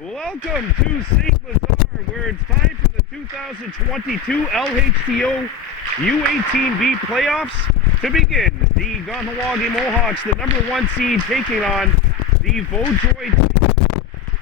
Welcome to St. Lazare, where it's time for the 2022 LHTO U-18B playoffs to begin. The Kahnawake Mohawks, the number 1 seed, taking on the Vaudreuil,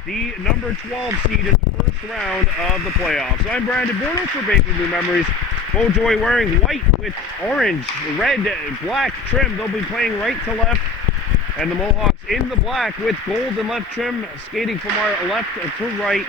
the number 12 seed in the first round of the playoffs. I'm Brandon Borno for Baby Blue Memories. Vaudreuil wearing white with orange, red, black trim. They'll be playing right to left. And the Mohawks in the black with gold and left trim, skating from our left to right.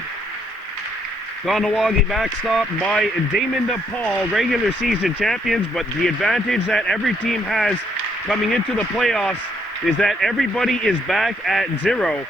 Kahnawake backstop by Damon DePaul, regular season champions, but the advantage that every team has coming into the playoffs is that everybody is back at zero.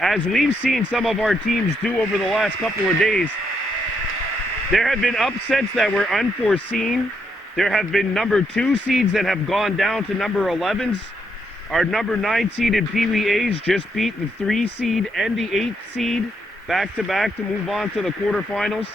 As we've seen some of our teams do over the last couple of days, there have been upsets that were unforeseen. There have been number 2 seeds that have gone down to number 11s. Our number 9 seeded Pee Wee A's just beat the 3 seed and the 8 seed back-to-back to move on to the quarterfinals.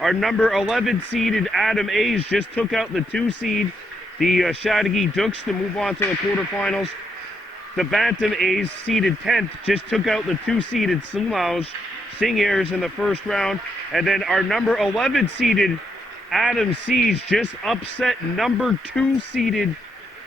Our number 11 seeded Adam A's just took out the 2 seed, the Chateauguay Dukes, to move on to the quarterfinals. The Bantam A's seeded 10th just took out the 2 seeded Singers in the first round. And then our number 11 seeded Adam C's just upset number 2 seeded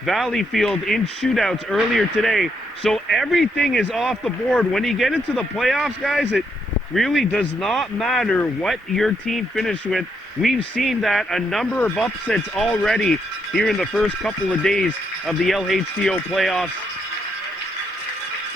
Valleyfield in shootouts earlier today. So everything is off the board. When you get into the playoffs, guys, it really does not matter what your team finished with. We've seen that a number of upsets already here in the first couple of days of the LHTO playoffs.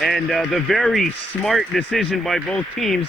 And the very smart decision by both teams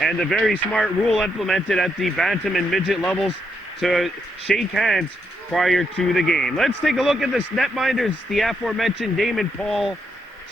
and the very smart rule implemented at the bantam and midget levels to shake hands prior to the game. Let's take a look at the netminders. The aforementioned Damon Paul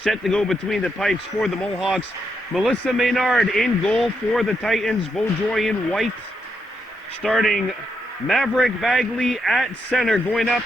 set to go between the pipes for the Mohawks. Melissa Maynard in goal for the Titans. Vaudreuil in white. Starting Maverick Bagley at center, going up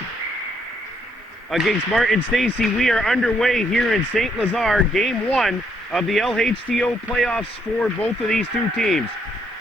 against Martin Stacy. We are underway here in St. Lazare. Game 1 of the LHTO playoffs for both of these two teams.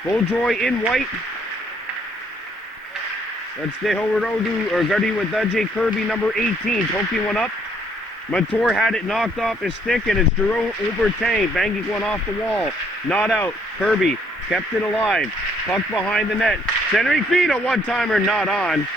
Vaudreuil in white. That's Dehorodu or Guddy with Dajay Kirby, number 18, poking one up. Montour had it knocked off his stick, and it's Jerome Obertang banging one off the wall. Not out. Kirby kept it alive. Puck behind the net. Centering feed, a one-timer, not on.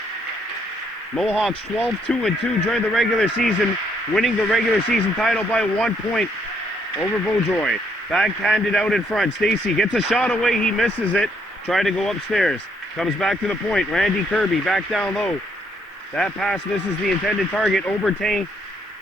Mohawks 12-2-2 during the regular season, winning the regular season title by 1 point over Vaudreuil. Backhanded out in front. Stacy gets a shot away. He misses it. Trying to go upstairs. Comes back to the point. Randy Kirby back down low. That pass misses the intended target. Obertang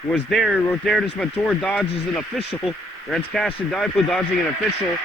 was there. Rotertus Montour dodges an official. That's Kahnawake dodging an official.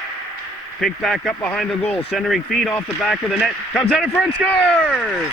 Picked back up behind the goal. Centering feed off the back of the net. Comes out in front. Scores!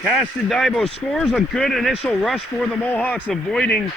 Kahnawake scores. A good initial rush for the Mohawks, avoiding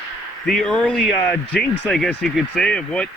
the early jinx, I guess you could say, of what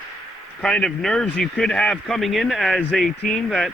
kind of nerves you could have coming in as a team that,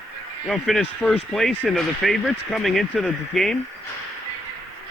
finished first place into the favorites coming into the game.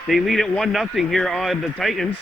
They lead at 1-0 here on the Titans.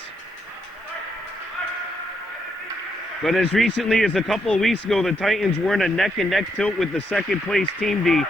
But as recently as a couple of weeks ago, the Titans were in a neck-and-neck tilt with the second place team, the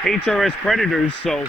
HRS Predators. So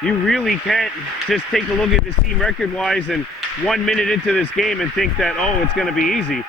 you really can't just take a look at this team record-wise and 1 minute into this game and think that, it's going to be easy.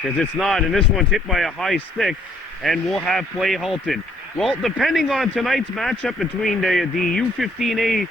Because it's not, and this one's hit by a high stick, and we'll have play halted. Well, depending on tonight's matchup between the U-15A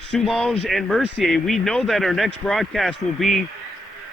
Soulange and Mercier, we know that our next broadcast will be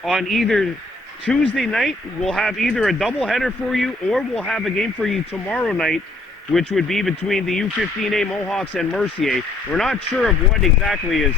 on either Tuesday night. We'll have either a doubleheader for you, or we'll have a game for you tomorrow night, which would be between the U-15A Mohawks and Mercier. We're not sure of what exactly is.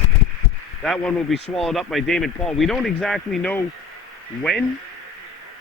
That one will be swallowed up by Damon Paul. We don't exactly know when,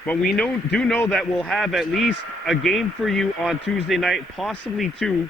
but we do know that we'll have at least a game for you on Tuesday night, possibly 2,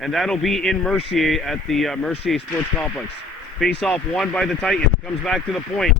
and that'll be in Mercier at the Mercier Sports Complex. Face-off won by the Titans. Comes back to the point.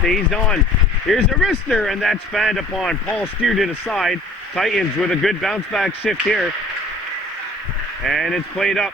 Stays on. Here's a wrister, and that's fanned upon. Paul steered it aside. Titans with a good bounce-back shift here. And it's played up.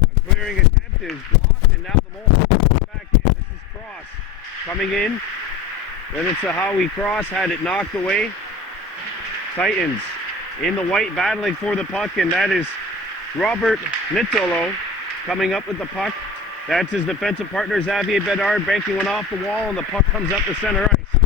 A clearing attempt is blocked, and now the Mohawks go back in. This is Cross coming in. Then it's a Howie Cross, had it knocked away. Titans in the white battling for the puck, and that is Robert Nittolo coming up with the puck. That's his defensive partner, Xavier Bedard, banking one off the wall, and the puck comes up the center ice.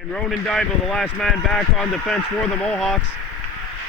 And Ronan Daibo, the last man back on defense for the Mohawks,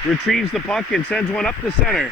retrieves the puck and sends one up the center.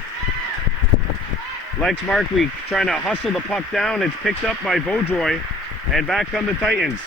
Lex Markwick trying to hustle the puck down. It's picked up by Vaudreuil, and back come the Titans.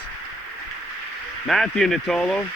Matthew Nittolo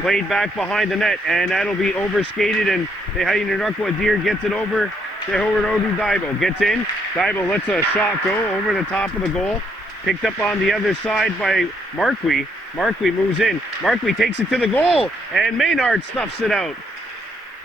played back behind the net, and that'll be overskated, and Deir gets it over to Odu Daibo. Gets in. Daibo lets a shot go over the top of the goal. Picked up on the other side by Markwick. Markwick moves in. Markwick takes it to the goal, and Maynard stuffs it out.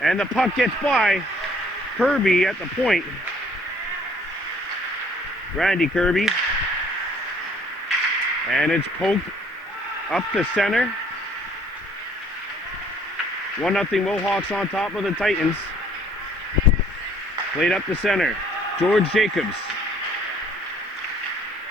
And the puck gets by Kirby at the point. Randy Kirby. And it's poked up the center. 1-0 Mohawks on top of the Titans. Played up the center. George Jacobs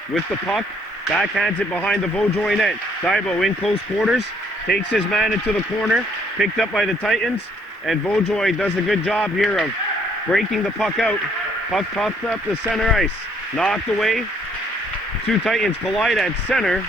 with the puck. Backhands it behind the Vaudreuil net. Daibo in close quarters. Takes his man into the corner. Picked up by the Titans. And Vaudreuil does a good job here of breaking the puck out. Puck pops up the center ice. Knocked away. Two Titans collide at center.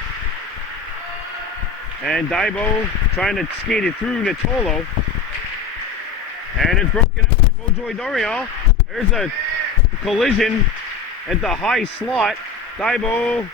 And Daibo trying to skate it through Nittolo. And it's broken up by Vaudreuil Dorion. There's a collision at the high slot. Daibo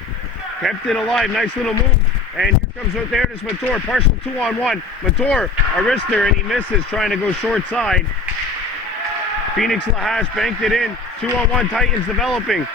kept it alive. Nice little move. And here comes right there. This Mator, partial 2-on-1. Mator, a wrister, and he misses, trying to go short side. Phoenix Lahash banked it in. 2-on-1, Titans developing.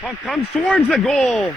Puck comes towards the goal.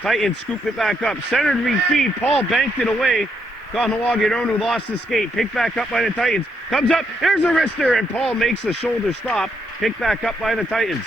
Titans scoop it back up. Centered feed. Paul banked it away. Kahnawake Ronu lost the skate. Picked back up by the Titans. Comes up. Here's a wrister, and Paul makes the shoulder stop. Picked back up by the Titans.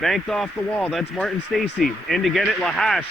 Banked off the wall. That's Martin Stacy. In to get it. Lahash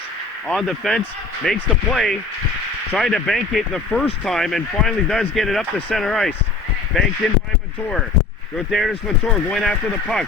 on defense. Makes the play. Tried to bank it the first time and finally does get it up the center ice. Banked in by Mator. Rotatus Mator going after the puck.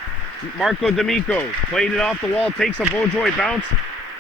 Marco D'Amico played it off the wall. Takes a Vaudreuil bounce.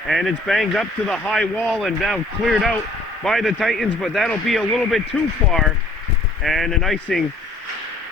And it's banged up to the high wall and now cleared out by the Titans. But that'll be a little bit too far. And an icing.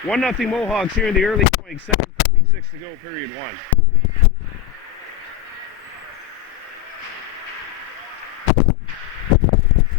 1-0 Mohawks here in the early going. 7:56 to go, period one.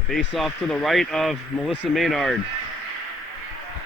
Face off to the right of Melissa Maynard.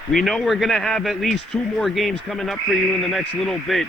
We know we're going to have at least 2 more games coming up for you in the next little bit.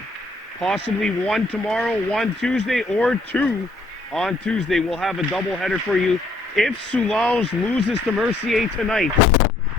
Possibly 1 tomorrow, 1 Tuesday, or 2 on Tuesday. We'll have a doubleheader for you. If Soulange loses to Mercier tonight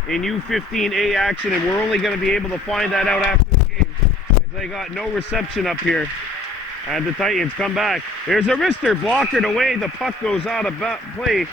in U15A action, and we're only going to be able to find that out after the game, because they got no reception up here. And the Titans come back. There's a wrister, blockered away. The puck goes out of play.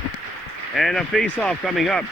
And a face-off coming up.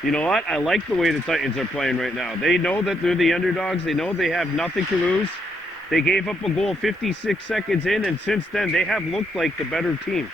You know what? I like the way the Titans are playing right now. They know that they're the underdogs. They know they have nothing to lose. They gave up a goal 56 seconds in, and since then they have looked like the better team.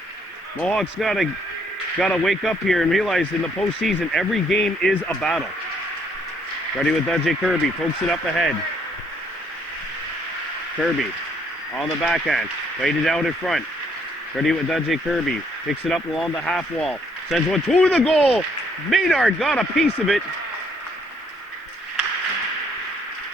Mohawks gotta wake up here and realize in the postseason every game is a battle. Ready with DJ Kirby, pokes it up ahead. Kirby on the backhand, played it out in front. Ready with DJ Kirby, picks it up along the half wall, sends one to the goal. Maynard got a piece of it.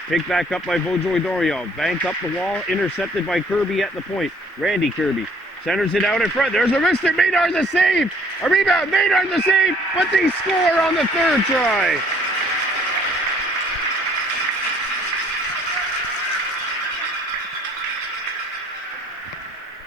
Picked back up by Vaudreuil Dorion, banked up the wall, intercepted by Kirby at the point. Randy Kirby centers it out in front. There's a wrister. Maynard the save. A rebound. Maynard the save, but they score on the third try.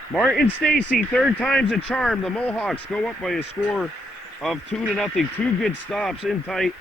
Martin Stacy, third time's a charm. The Mohawks go up by a score of 2-0. 2 good stops in tight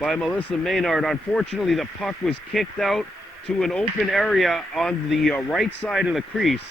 by Melissa Maynard. Unfortunately, the puck was kicked out to an open area on the right side of the crease.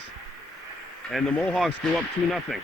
And the Mohawks go up 2-0.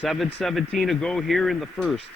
7:17 to go here in the first.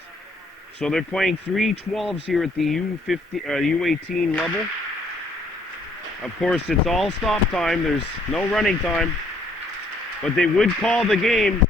So they're playing 3-12s here at the U18 level. Of course, it's all stop time. There's no running time. But they would call the game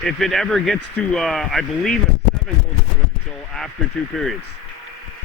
if it ever gets to, I believe, a 7-goal differential after 2 periods,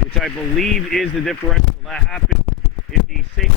which I believe is the differential. That happened in the St.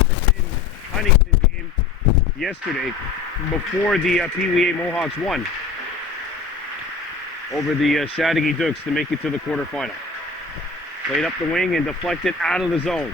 Huntington game yesterday before the Pee-wee Mohawks won over the Chateauguay Dukes to make it to the quarterfinal. Played up the wing and deflected out of the zone.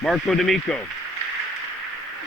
Marco D'Amico.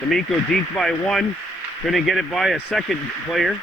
D'Amico deked by one. Couldn't get it by a second player.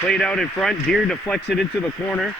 Played out in front. Deer deflects it into the corner.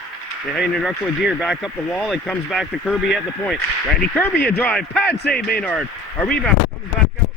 They hand it up with Deer. Back up the wall. It comes back to Kirby at the point. Randy Kirby a drive. Pad save Maynard. A rebound. Comes back out.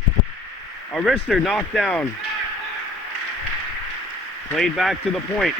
A wrister knocked down. Played back to the point.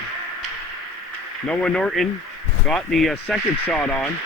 Noah Norton got the second shot on.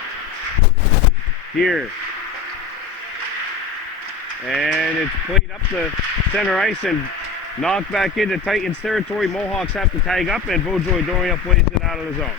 Here. And it's played up the center ice and knocked back into Titans territory. Mohawks have to tag up, and Vaudreuil Dorian plays it out of the zone.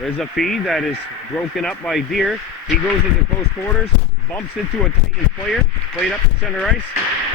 There's a feed that is broken up by Deer. He goes into close quarters, bumps into a Titans player, played up the center ice.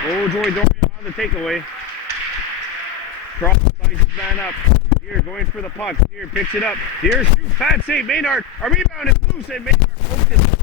Vaudreuil Dorian on the takeaway. Cross ties his man up. Deer going for the puck. Deer picks it up. Deer shoots. Pad save. Maynard. A rebound is loose, and Maynard poked it inside.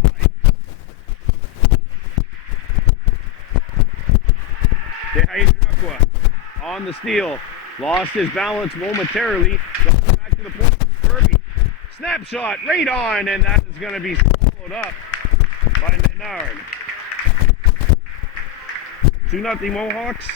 On the steal. Lost his balance momentarily. Back to the point. Kirby. Snapshot right on, and that is going to be swallowed up by Maynard. 2-0 Mohawks.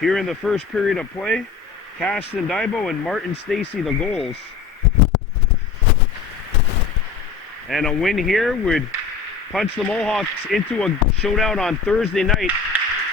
Here in the first period of play, Cashton Daibo and Martin Stacy the goals. And a win here would punch the Mohawks into a showdown on Thursday night.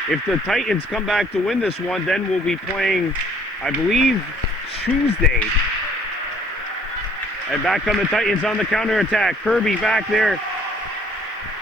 If the Titans come back to win this one, then we'll be playing, I believe, Tuesday. And back on the Titans on the counterattack. Kirby back there.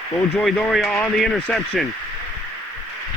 Vaudreuil Dorian on the interception.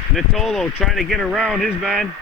Natolo trying to get around his man.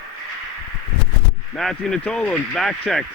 Matthew Natolo back checked.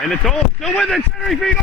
And Natolo still with it, centering feet.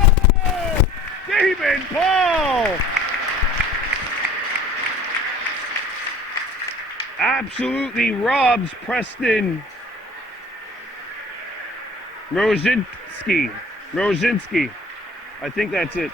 Oh! David Paul! Absolutely robs Preston Rozinski. I think that's it.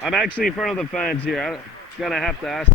I'm actually in front of the fans here. I'm gonna have to ask.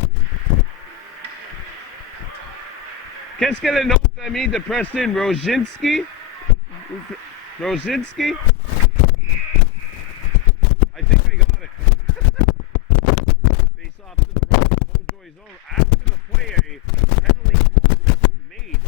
Qu'est-ce que le nom de famille de Preston Rozinski? Rozinski? I think I got it. Face off to the right of Vaudreuil zone. After the play, a penalty was made,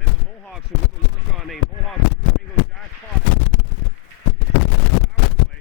and the Mohawks are going to work on a Mohawk Super Bingo jackpot power play.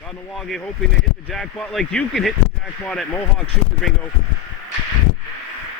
Kahnawake hoping to hit the jackpot like you can hit the jackpot at Mohawk Super Bingo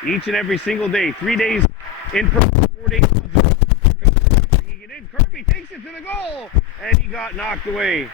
each and every single day. 3 days in person, 4 days on. He get in. Kirby takes it to the goal, and he got knocked away.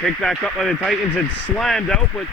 Picked back up by the Titans and slammed out, but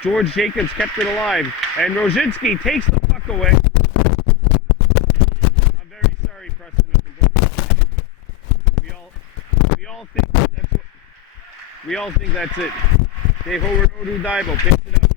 George Jacobs kept it alive. And Rozinski takes the puck away. I'm very sorry, Preston. We all think that's it. Dave Howard Odu Daibo picks it up.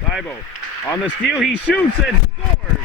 Daibo on the steal, he shoots and scores.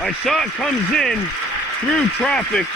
A shot comes in through traffic.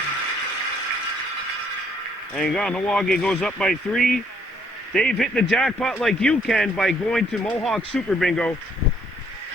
And Kahnawake goes up by 3. Dave hit the jackpot like you can by going to Mohawk Super Bingo.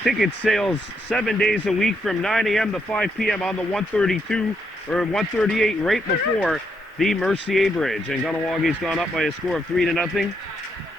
Ticket sales 7 days a week from 9 a.m. to 5 p.m. on the 132 or 138 right before the Mercier Bridge. And Kahnawake gone up by a score of 3-0.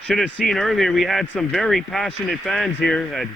Should have seen earlier, we had some very passionate fans here.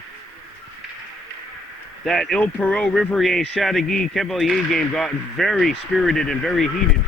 That Il Perot Riverier Chateauguay Cavalier game got very spirited and very heated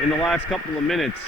in the last couple of minutes.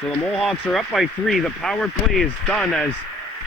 So the Mohawks are up by 3. The power play is done as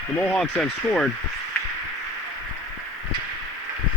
the Mohawks have scored.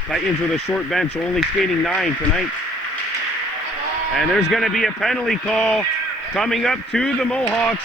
Titans with a short bench, only skating 9 tonight. And there's going to be a penalty call coming up to the Mohawks.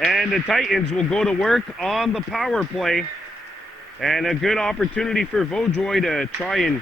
And the Titans will go to work on the power play. And a good opportunity for Vaudreuil to try and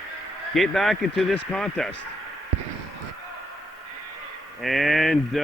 get back into this contest. And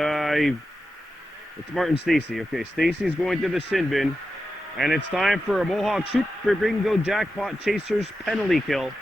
it's Martin Stacy. Okay, Stacy's going to the sin bin. And it's time for a Mohawk Super Bingo Jackpot Chasers penalty kill.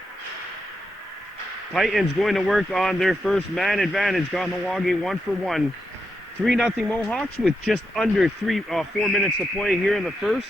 Titans going to work on their first man advantage. Kahnawake 1 for 1. 3-0 Mohawks with just under 4 minutes to play here in the first.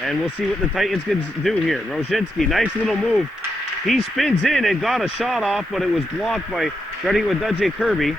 And we'll see what the Titans can do here. Rosinski, nice little move. He spins in and got a shot off, but it was blocked by Wadudje Kirby.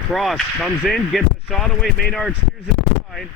Cross comes in, gets the shot away. Maynard steers it inside.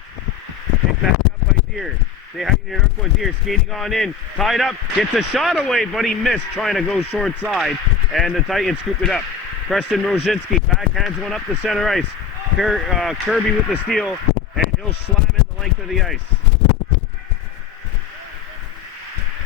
Picked back up by Deere. Deere skating on in. Tied up, gets a shot away, but he missed trying to go short side. And the Titans scoop it up. Preston Rosinski backhands one up the center ice. Kirby with the steal, and he'll slam it the length of the ice.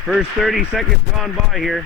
First 30 seconds gone by here.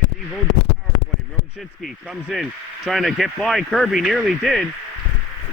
In the Vaudreuil power play. Rosinski comes in, trying to get by. Kirby nearly did.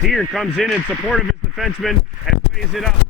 Deere comes in support of his defenseman and plays it up.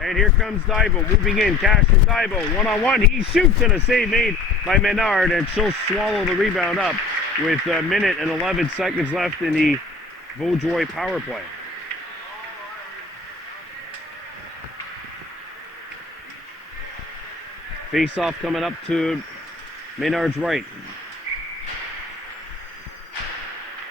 And here comes Daibo moving in. Cash from Daibo. One-on-one. He shoots, and a save made by Menard, and she'll swallow the rebound up with a minute and 11 seconds left in the Vaudreuil power play. Face-off coming up to Maynard's right.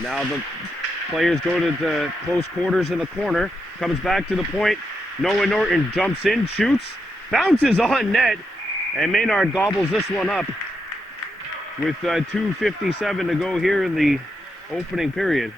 Now the players go to the close quarters in the corner. Comes back to the point. Noah Norton jumps in, shoots, bounces on net, and Maynard gobbles this one up with 2:57 to go here in the opening period.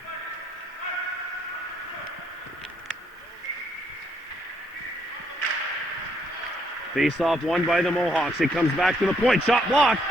Face-off won by the Mohawks. It comes back to the point. Shot blocked.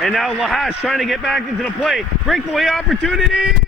And now Lahash trying to get back into the play. Breakaway opportunity.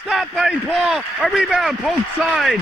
Stopped by Paul. A rebound. Poke side.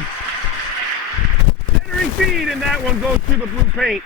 Centering feed. And that one goes through the blue paint.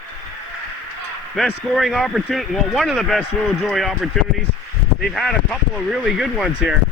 Best scoring opportunity. Well, one of the best Vaudreuil opportunities. They've had a couple of really good ones here.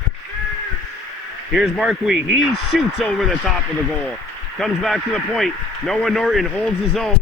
Here's Marquis. He shoots over the top of the goal. Comes back to the point. Noah Norton holds his own.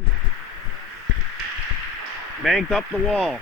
Banked up the wall.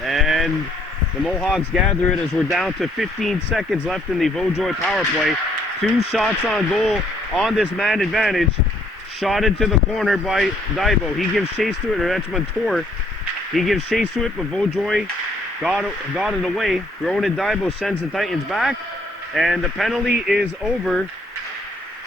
And the Mohawks gather it as we're down to 15 seconds left in the Vaudreuil power play. 2 shots on goal on this man advantage. Shot into the corner by Daibo. He gives chase to it, or that's Montour. He gives chase to it, but Vaudreuil got it away. Ronan Daibo sends the Titans back. And the penalty is over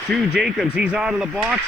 to Jacobs. He's out of the box.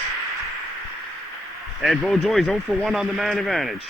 And Vaudreuil's 0 for 1 on the man advantage.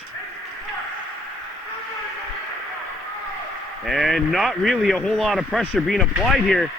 And not really a whole lot of pressure being applied here.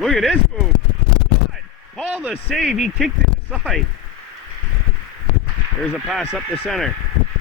Look at this move. Paul the save. He kicked it aside. There's a pass up the center.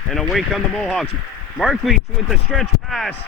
And away come the Mohawks. Marquis with the stretch pass.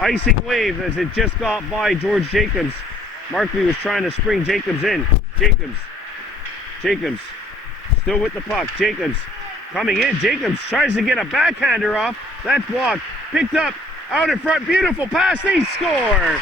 Icing wave as it just got by George Jacobs. Markley was trying to spring Jacobs in. Jacobs still with the puck. Jacobs coming in. Jacobs tries to get a backhander off. That's blocked. Picked up. Out in front. Beautiful pass. They score.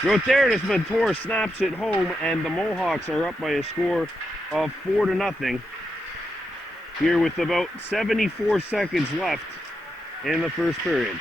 Roteris Montour snaps it home, and the Mohawks are up by a score of 4-0 here with about 74 seconds left in the first period.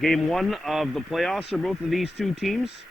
Game 1 of the playoffs for both of these two teams.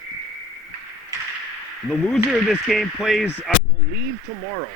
The loser of this game plays, I believe, tomorrow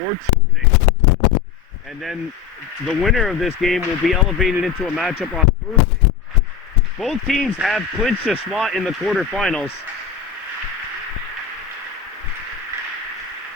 or Tuesday. And then the winner of this game will be elevated into a matchup on Thursday. Both teams have clinched a spot in the quarterfinals.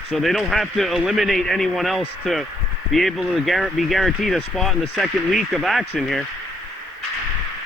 So they don't have to eliminate anyone else to be able to be guaranteed a spot in the second week of action here.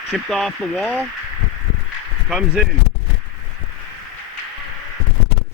Chipped off the wall. Comes in.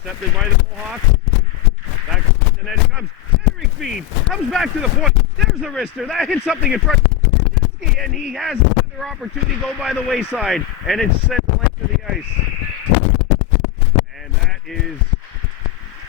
Intercepted by the Mohawks. Back to the net it comes. Henrik feed. Comes back to the point. There's the wrister. That hits something in front. And he has another opportunity to go by the wayside. And it's sent the length of the ice. And that is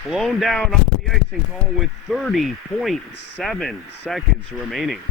blown down off the icing call with 30.7 seconds remaining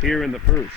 here in the first.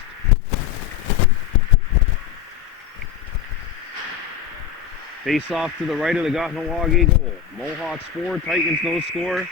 Face off to the right of the Kahnawake goal. Mohawks 4, Titans no score.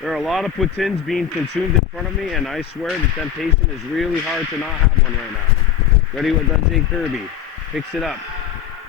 There are a lot of puttins being consumed in front of me, and I swear the temptation is really hard to not have one right now. Ready with Dante Kirby. Picks it up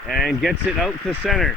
and gets it out to center.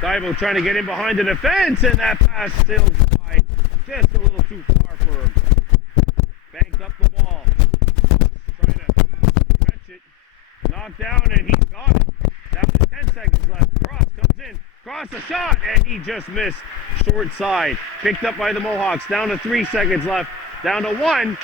Divo trying to get in behind the defense, and that pass sails wide. Just a little too far for him. Banked up the wall. Trying to catch it. Knocked down, and he's got it. Down to 10 seconds left. Cross comes in. Cross the shot, and he just missed. Short side. Picked up by the Mohawks. Down to 3 seconds left. Down to 1.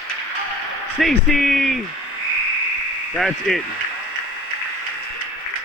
Stacy. That's it.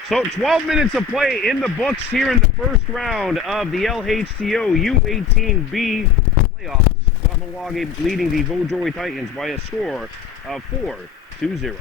So 12 minutes of play in the books here in the first round of the LHTO U-18B playoffs. Kahnawake leading the Vaudreuil Titans by a score of 4-0.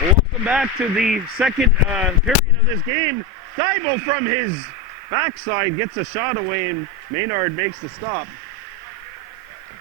Welcome back to the second period of this game. Divo from his backside gets a shot away, and Maynard makes the stop.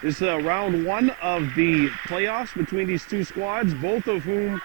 This is round 1 of the playoffs between these two squads, both of whom,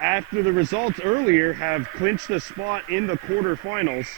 after the results earlier, have clinched a spot in the quarterfinals.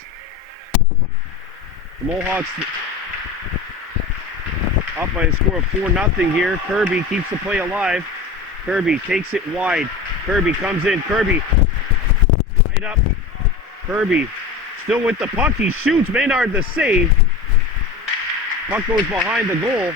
The Mohawks up by a score of 4-0 here. Kirby keeps the play alive. Kirby takes it wide. Kirby comes in. Kirby right up. Kirby still with the puck. He shoots. Maynard the save. Puck goes behind the goal.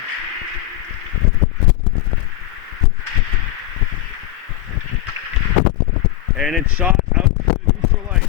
And it's shot out to the neutral ice.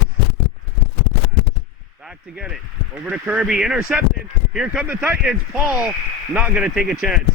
Back to get it. Over to Kirby. Intercepted. Here come the Titans. Paul not going to take a chance.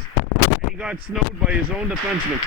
And he got snowed by his own defenseman.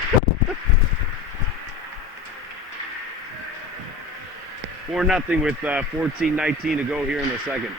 4-0 with 14:19 to go here in the second.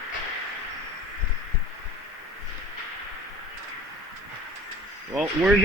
Well, we're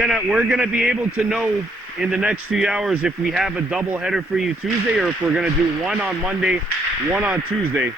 gonna be able to know in the next few hours if we have a doubleheader for you Tuesday, or if we're gonna do one on Monday, one on Tuesday.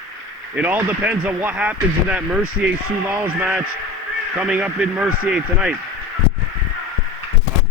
It all depends on what happens in that Mercier-Soulage match coming up in Mercier tonight.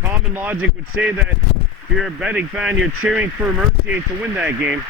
Common logic would say that if you're a betting fan, you're cheering for Mercier to win that game.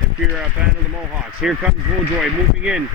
If you're a fan of the Mohawks. Here comes Vaudreuil moving in.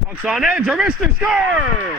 Puck's on edge. Arister score!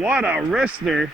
What a wrister.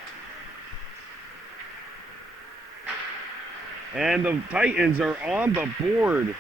And the Titans are on the board.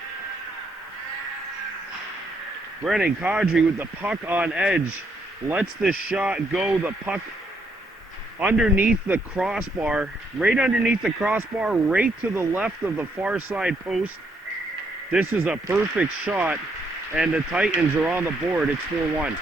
Brennan Kadri with the puck on edge. Lets the shot go. The puck underneath the crossbar. Right underneath the crossbar. Right to the left of the far side post. This is a perfect shot. And the Titans are on the board. It's 4-1.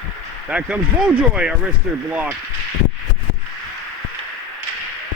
Back comes Vaudreuil. A wrister block.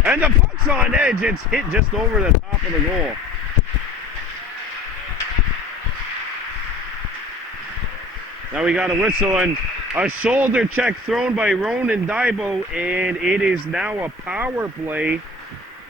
And the puck's on edge. It's hit just over the top of the goal. Now we got a whistle and a shoulder check thrown by Ronan Divo, and it is now a power play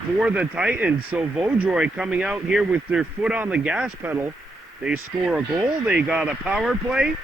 for the Titans. So Vaudreuil coming out here with their foot on the gas pedal. They score a goal. They got a power play.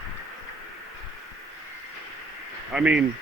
I mean,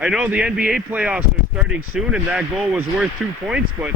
I know the NBA playoffs are starting soon, and that goal was worth 2 points, but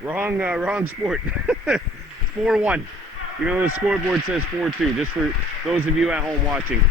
wrong sport. 4-1. You know, the scoreboard says 4-2, just for those of you at home watching.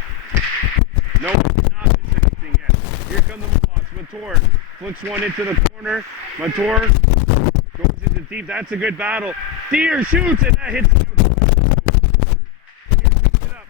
No, not missing anything yet. Here come the Mohawks. Mator flicks one into the corner. Mator goes into deep. That's a good battle. Deer shoots, and that hits the outside. Deer picks it up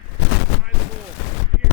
behind the goal. Deer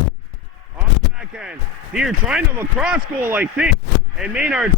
on the backhand. Deer trying to lacrosse goal, I think. And Maynard.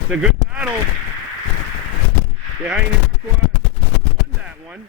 It's a good battle. Behind won that one.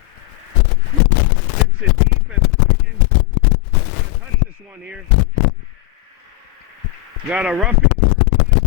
Hits it deep, and the Titans gonna touch this one here. Got a roughing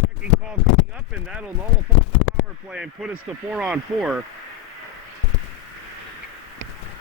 checking call coming up, and that'll nullify the power play and put us to 4-on-4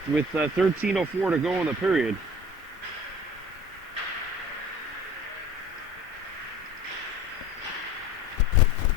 with 13:04 to go in the period.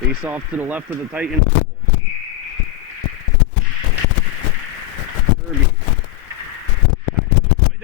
Face off to the left of the Titans.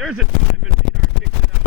There's a drive and Maynard kicks it out.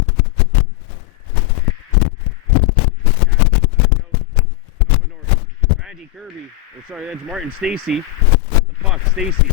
Randy Kirby, or sorry, that's Martin Stacy. The puck, Stacy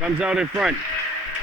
comes out in front.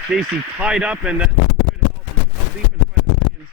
Stacy tied up, and that's good help. Good defense by the Titans.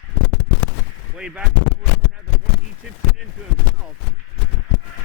Played back to Noah Norton at the point. He chips it into himself.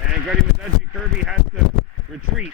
And Grady Wadudji Kirby has to retreat.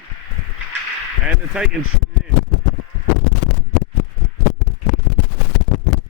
And the Titans shoot it in.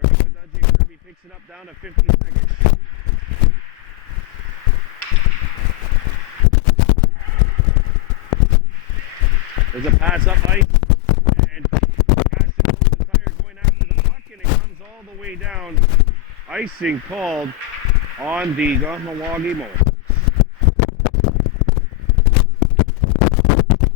Grady Wadudji Kirby picks it up down to 50 seconds. There's a pass up ice, and Caston pulls the tire going after the puck, and it comes all the way down. Icing called on the Kahnawake Mohawks.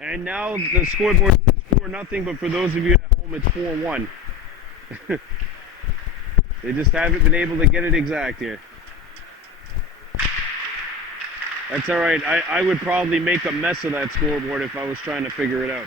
And now the scoreboard says 4-0, but for those of you at home, it's 4-1. They just haven't been able to get it exact here. That's all right. I would probably make a mess of that scoreboard if I was trying to figure it out.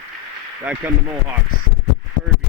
Back come the Mohawks. Kirby.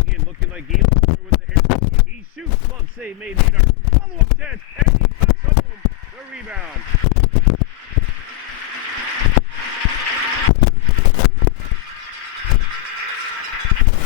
Again, looking like Galen with the hair. He shoots. Glove save made. Follow-up chance. And he cuts home the rebound.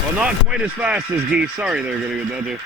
Well, not quite as fast as Geese. Sorry there, going to go down there.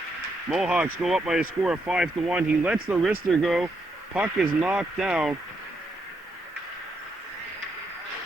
Mohawks go up by a score of 5-1. He lets the wrister go. Puck is knocked down.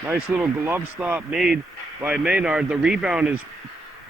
Nice little glove stop made by Maynard. The rebound is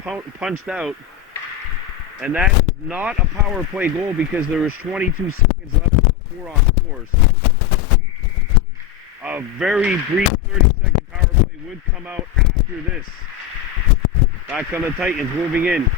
punched out. And that is not a power play goal because there was 22 seconds left on the 4-on-4s. A very brief 30-second power play would come out after this. Back on the Titans, moving in.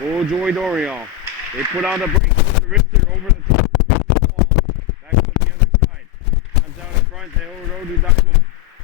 Oh, Joy Dorion. They put on the brakes. The wrister over the top. Back on the other side. Comes out in front. They overrode Daigo.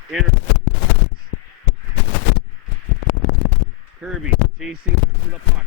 Intercepting the pass. Kirby chasing after the puck.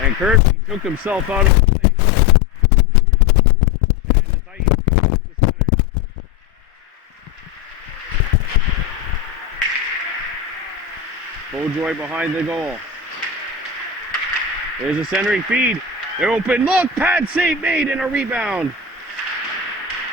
And Kirby took himself out of the play. And the Titans go up the center. Vaudreuil behind the goal. There's a centering feed. They're open. Look! Pad save made and a rebound.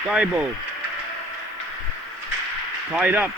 Daibo. Tied up.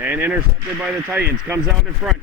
And intercepted by the Titans. Comes out in front.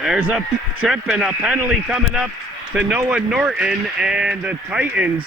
There's a trip and a penalty coming up to Noah Norton. And the Titans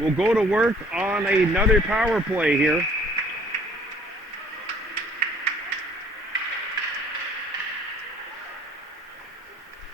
will go to work on another power play here.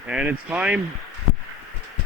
And it's time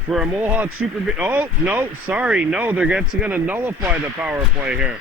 for a Mohawk Super... Oh, no, sorry. No, they're going to nullify the power play here.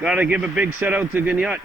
Got to give a big shout out to Gagnon.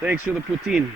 Thanks for the poutine.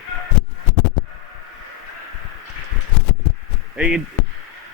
Hey,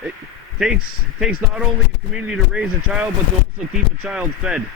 it takes not only a community to raise a child, but to also keep a child fed.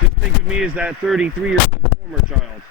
Just think of me as that 33-year-old former child.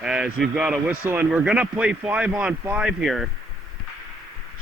As we've got a whistle, and we're going to play 5-on-5 here.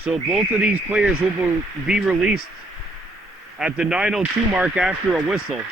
So both of these players will be released at the 9:02 mark after a whistle.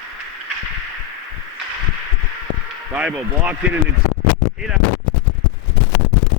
Daibo blocked it, and it's hit out.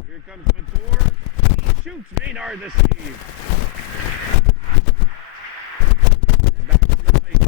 Here comes Mator. He shoots. Maynard the save. And back to the night.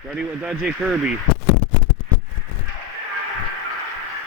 Starting with Wadudji Kirby.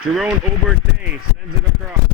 Jerome Oberté sends it across.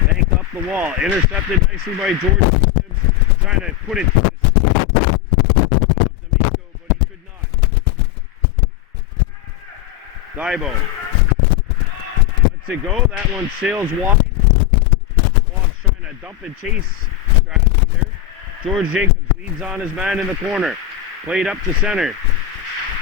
Banked up the wall. Intercepted nicely by George. Trying to put it to the D'Amico, but he could not. Daibo. Lets it go. That one sails wide. Hawks trying to dump and chase strategy there. George Jacobs leads on his man in the corner. Played up to center.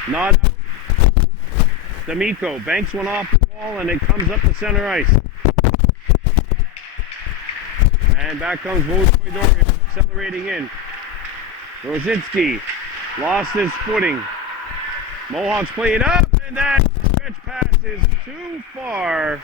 Not out. D'Amico banks one off the wall, and it comes up to center ice. And back comes Vaudreuil Dorian, accelerating in. Rosinski lost his footing. Mohawks play it up, and that stretch pass is too far.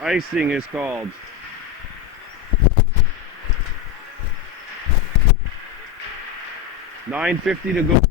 Icing is called. $9:50 to go. This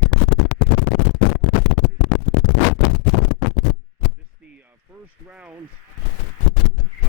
is the first round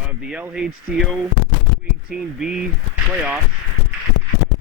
of the LHTO U-18B playoffs. Comes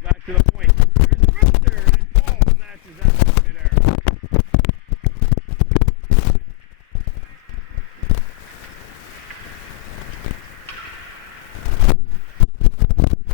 back to the point. There's a rooster and it falls and matches that one midair.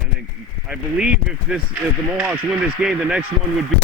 And I believe if the Mohawks win this game, the next one would be.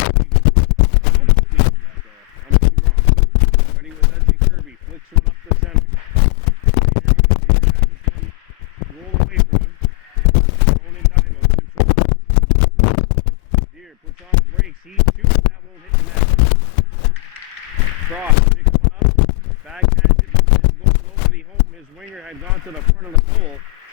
To the front of the pole.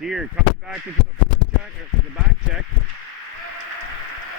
Deer coming back into the front check, or the back check.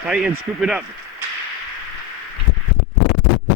Titans scoop it up. Got it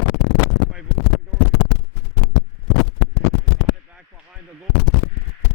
back behind the goal.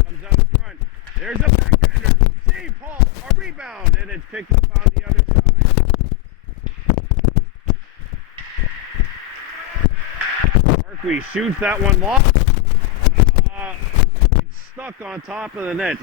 Comes out in front. There's a backhander. Save Paul. A rebound, and it's picked up on the other side. Marquis shoots that one long. It's stuck on top of the net.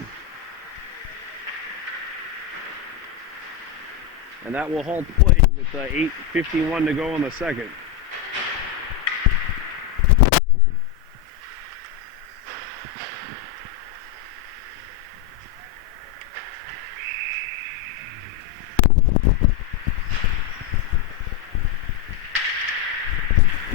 And that will halt play with 8:51 to go in the second.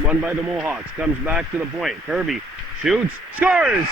Won by the Mohawks. Comes back to the point. Kirby shoots, scores!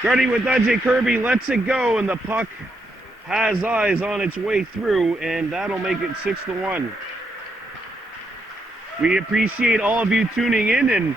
Gardy with Dudjay Kirby lets it go, and the puck has eyes on its way through, and that'll make it 6-1. We appreciate all of you tuning in, and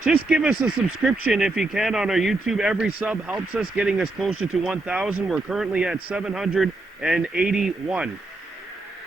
just give us a subscription if you can on our YouTube. Every sub helps us, getting us closer to 1,000. We're currently at 781.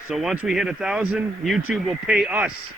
So once we hit 1,000, YouTube will pay us.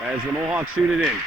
As the Mohawks shoot it in.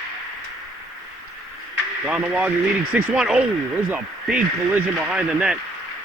Kahnawake leading 6-1. Oh, there's a big collision behind the net.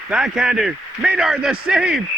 Backhander, Maynard, the save!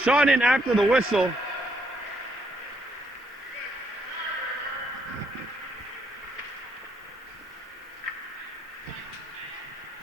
Shot in after the whistle.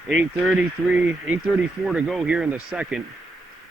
$8:34 to go here in the second.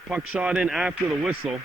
Puck shot in after the whistle.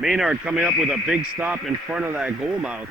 Maynard coming up with a big stop in front of that goal mouth.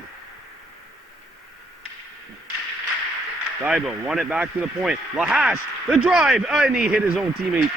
Daibo won it back to the point. Lahash, the drive, and he hit his own teammate.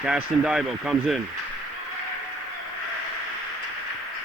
Caston Daibo comes in.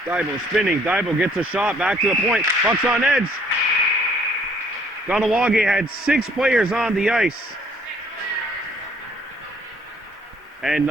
Daibo spinning. Daibo gets a shot back to the point. Puck's on edge. Kahnawake had 6 players on the ice. And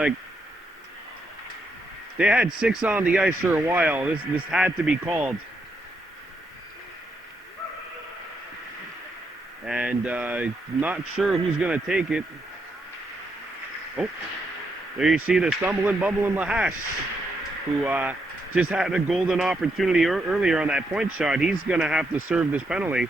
they had 6 on the ice for a while. This had to be called. And not sure who's going to take it. Oh, there you see the stumbling, bumbling Lahash, who just had a golden opportunity earlier on that point shot. He's going to have to serve this penalty.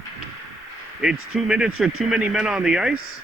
It's 2 minutes for too many men on the ice.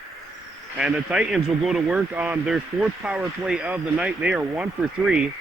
And the Titans will go to work on their 4th power play of the night. They are 1 for 3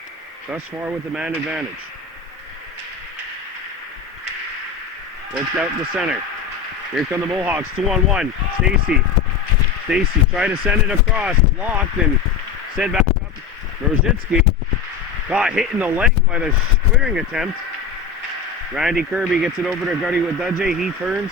thus far with the man advantage. Poked out the center. Here come the Mohawks, 2-on-1. Stacy tried to send it across, blocked and sent back up. Rozitsky got hit in the leg by the clearing attempt. Randy Kirby gets it over to Gardy with Dudjay. He turns.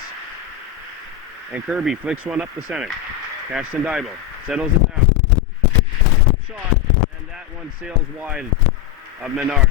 And Kirby flicks one up the center. Caston Daibo settles it down. Shot, and that one sails wide of Menard.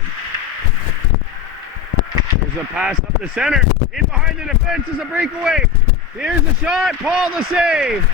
There's a pass up the center. In behind the defense is a breakaway. Here's the shot. Paul the save.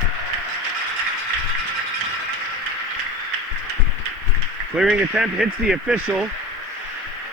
Clearing attempt hits the official.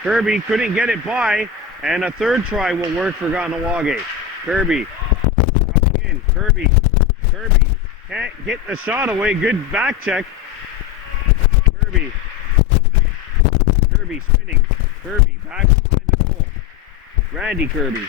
Kirby couldn't get it by, and a third try will work for Kahnawake. Kirby coming in. Kirby can't get the shot away. Good back check. Kirby spinning. Kirby back behind the goal. Randy Kirby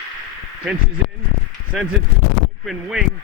pinches in, sends it to the open wing,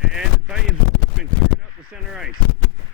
and the Titans will move and clear it out to center ice.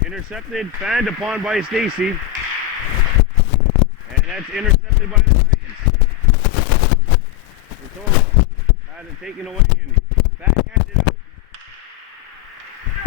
Intercepted, fanned upon by Stacy, and that's intercepted by the Titans. Ritola had it taken away and backhanded out.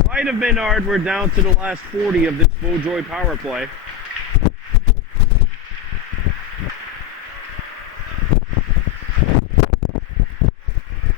Light of Menard, we're down to the last 40 of this Vaudreuil power play.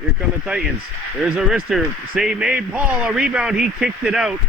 Here come the Titans. There's a wrister. Save made. Paul, a rebound. He kicked it out.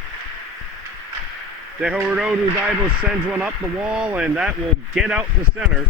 Tehorodou Daibo sends one up the wall, and that will get out the center.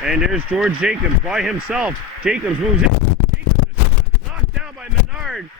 And there's George Jacobs by himself. Jacobs moves in. Jacobs is knocked down by Menard.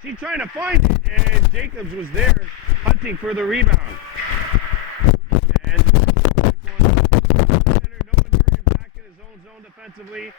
She's trying to find it, and Jacobs was there hunting for the rebound. And center, Noah Norton back in his own zone defensively.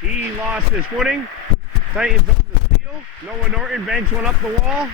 He lost his footing. Titans up the steal. Noah Norton banks one up the wall.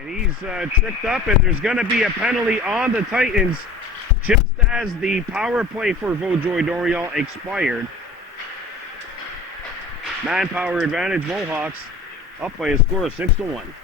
And he's tripped up, and there's going to be a penalty on the Titans just as the power play for Vaudreuil-Dorion expired. Manpower advantage, Mohawks up by a score of 6-1.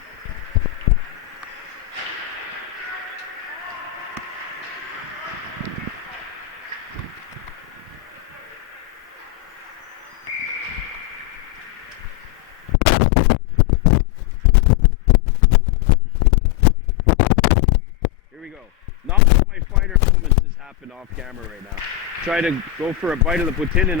Here we go. Not one of my finer moments just happened off camera right now. Try to go for a bite of the poutine, and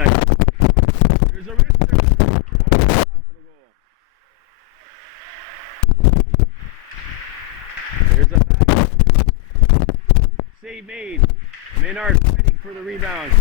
there's a wrist there. There's a back. Save made. Menard fighting for the rebound.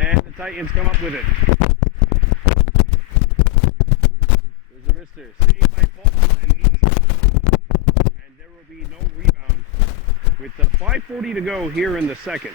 And the Titans come up with it. There's a wrister. Saved by Paul, and there will be no rebound with 5:40 to go here in the second.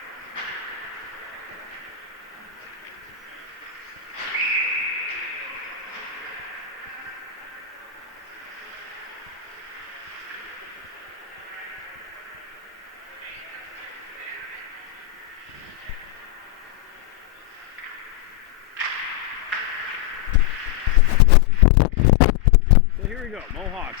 Here we go. Mohawks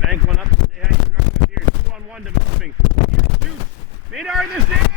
bank one up. They hang production here. 2-on-1 developing. Here shoots. Menard the save.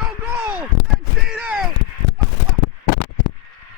No goal. That's it out.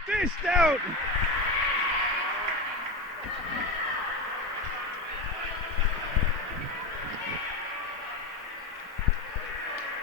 Fished out.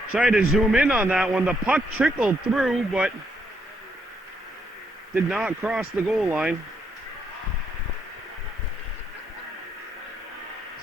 Tried to zoom in on that one. The puck trickled through, but did not cross the goal line.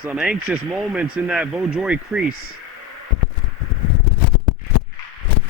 Some anxious moments in that Vaudreuil crease.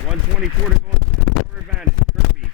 1:24 to go in the power advantage. Kirby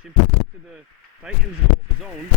chips it to the Titans zone.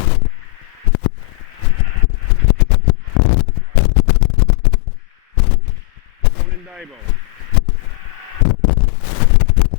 Conan Daibo.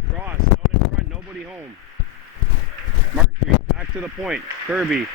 Cross out in front, nobody home. Markey back to the point. Kirby.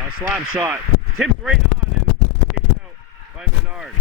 A slap shot. Tipped right on. By Menard.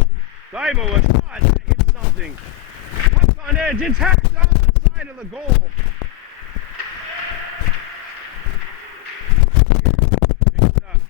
Daibo, a shot that hits something. Puck's on edge. It's hacked off the side of the goal. Picks it up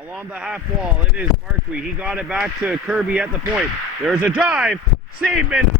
along the half wall. It is Markey. He got it back to Kirby at the point. There's a drive. Save Menard.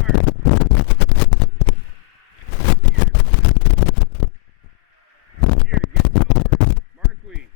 Here, gets it over. Markey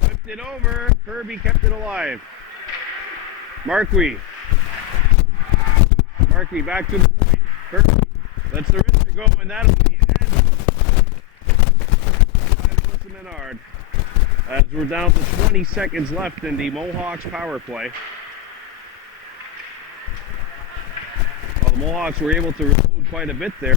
flipped it over. Kirby kept it alive. Markey back to the point. Kirby lets the wrister go, and that'll be the end by Melissa Menard. As we're down to 20 seconds left in the Mohawks power play. Well, the Mohawks were able to reload quite a bit there.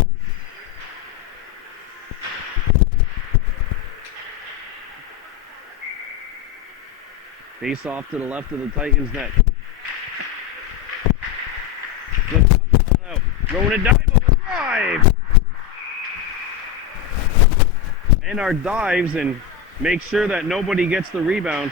Face off to the left of the Titans net. Throwing a dive, drive! And our dives and make sure that nobody gets the rebound.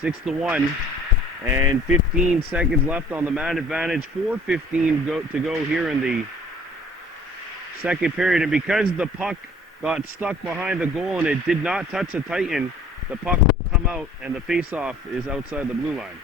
6-1 and 15 seconds left on the man advantage. 4:15 to go here in the second period. And because the puck got stuck behind the goal and it did not touch the Titan, the puck will come out and the face-off is outside the blue line.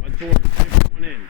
Montour chips one in.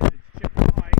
And it's chipped high.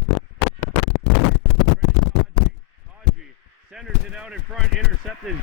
Kadri centers it out in front, intercepted.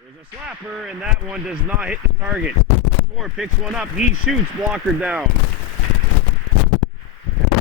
There's a slapper, and that one does not hit the target. Montour picks one up. He shoots, blocker down.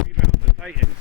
Rebound, the Titans.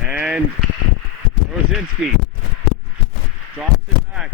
And Rosinski drops it back.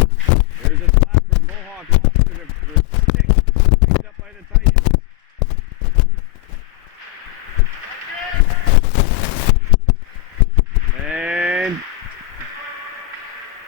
There's a slap from Mohawk. Lost it for 6. Picked up by the Titans. And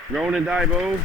Ronan Daibo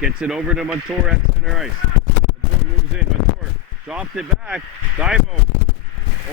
gets it over to Montour at center ice. Montour moves in. Montour drops it back. Daibo,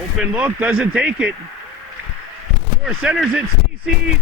open look, doesn't take it. Montour centers it. CC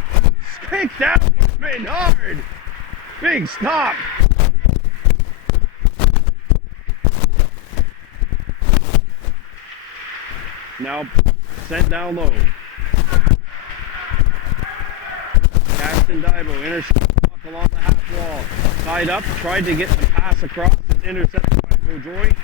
kicked out. Menard. Big stop. Now sent down low. Gaston Daibo intercepts along the half wall. Tied up, tried to get the pass across. It's intercepted by Vaudreuil.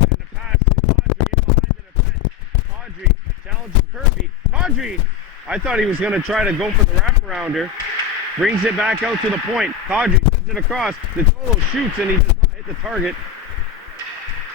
And the pass to Kadri in behind the defense. Kadri challenges Kirby. Kadri, I thought he was going to try to go for the wraparounder. Brings it back out to the point. Kadri sends it across. Natolo shoots and he does not hit the target.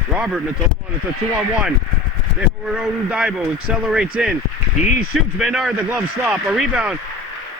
Robert Natolo, and it's a 2-on-1. Daibo accelerates in. He shoots Menard, the glove stop. A rebound.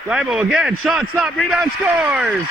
Daibo again. Shot stop. Rebound scores.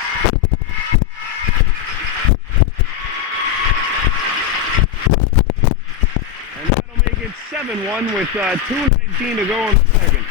And that'll make it 7-1 with 2:19 to go in the second.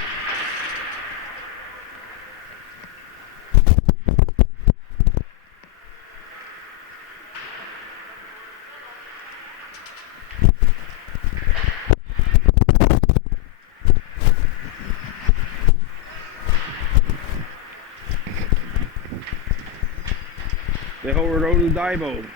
Daibo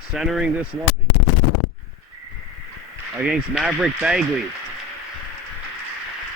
centering this line against Maverick Bagley.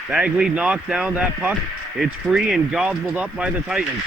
Bagley knocked down that puck. It's free and gobbled up by the Titans.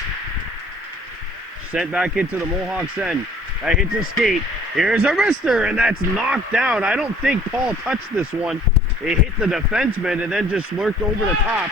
Sent back into the Mohawks end. That hits a skate. Here's a wrister, and that's knocked down. I don't think Paul touched this one. It hit the defenseman and then just lurked over the top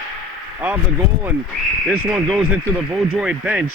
of the goal, and this one goes into the Vaudreuil bench.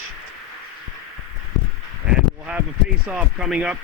And we'll have a face-off coming up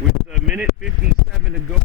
with a minute 57 to go.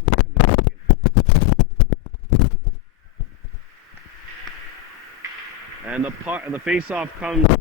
And the face-off comes out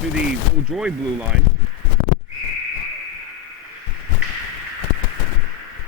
to the Vaudreuil blue line.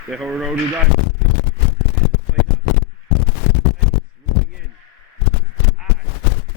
The Horodu dive. Moving in.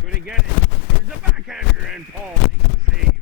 Couldn't get it. There's a backhander, and Paul makes the save.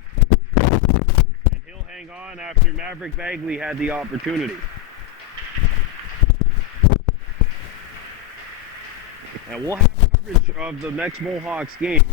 And he'll hang on after Maverick Bagley had the opportunity. And we'll have coverage of the next Mohawks game.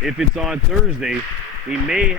If it's on Thursday, he may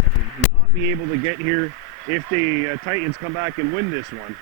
not be able to get here if the Titans come back and win this one.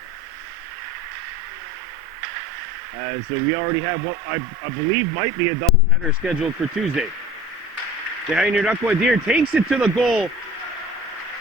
As we already have what I believe might be a doubleheader scheduled for Tuesday. The Heiner Duckwood Deer takes it to the goal.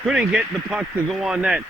Couldn't get the puck to go on net.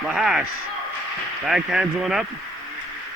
Mahash backhands one up.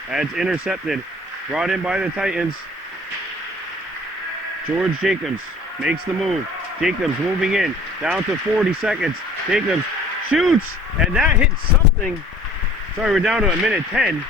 That's intercepted. Brought in by the Titans. George Jacobs makes the move. Jacobs moving in. Down to 40 seconds. Jacobs shoots. And that hits something. Sorry, we're down to a minute 10.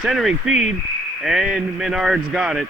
Centering feed. And Menard's got it.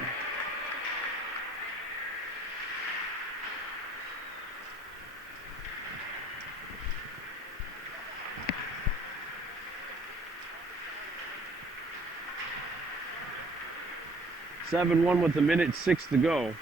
7-1 with 1:06 to go.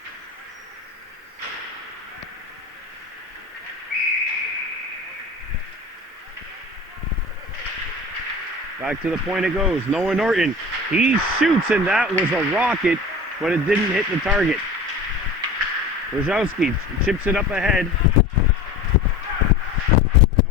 Back to the point it goes. Noah Norton. He shoots, and that was a rocket, but it didn't hit the target. Rojowski chips it up ahead.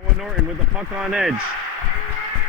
Noah Norton with the puck on edge.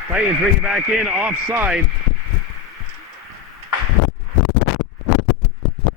Titans bring it back in, offside.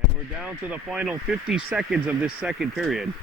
And we're down to the final 50 seconds of this second period.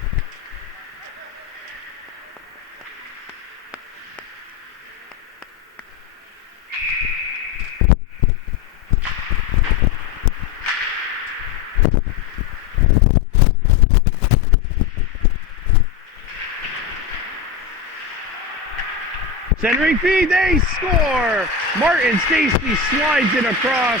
Centering feed, they score! Martin Stacy slides it across,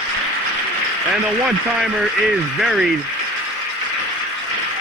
and the one-timer is buried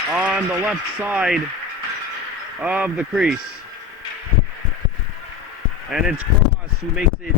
on the left side of the crease. And it's Cross who makes it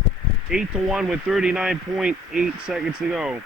8-1 with 39.8 seconds to go.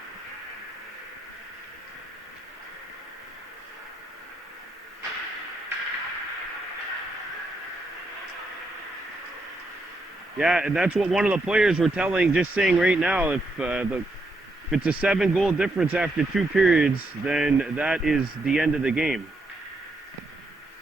Yeah, and that's what one of the players were saying right now, if it's a 7-goal difference after 2 periods, then that is the end of the game.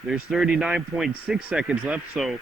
There's 39.6 seconds left, so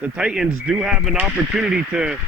the Titans do have an opportunity to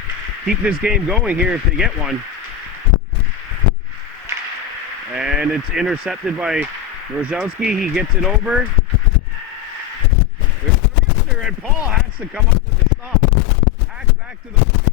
keep this game going here if they get one. And it's intercepted by Rojowski. He gets it over. There's the rooster, and Paul has to come up with a stop. Back to the point.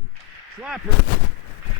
Slapper.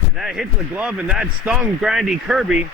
And that hit the glove, and that stung Grandy Kirby.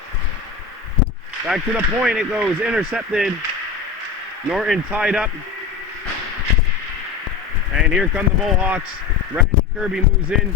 Back to the point it goes. Intercepted. Norton tied up. And here come the Mohawks. Randy Kirby moves in.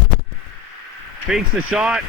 Fakes the shot.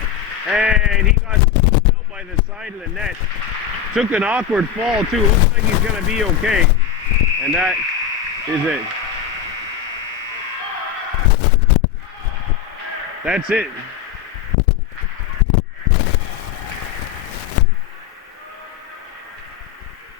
And he got out by the side of the net. Took an awkward fall, too. Looks like he's going to be okay. And that is it. That's it.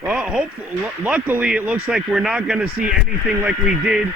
Well, luckily it looks like we're not going to see anything like we did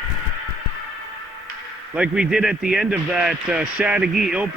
at the end of that Chateauguay-Il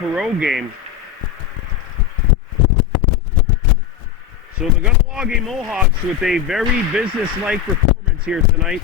game. So the Kahnawake Mohawks, with a very business-like performance here tonight,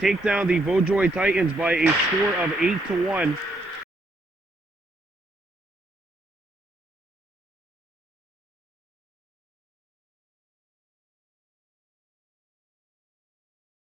take down the Vaudreuil Titans by a score of 8-1.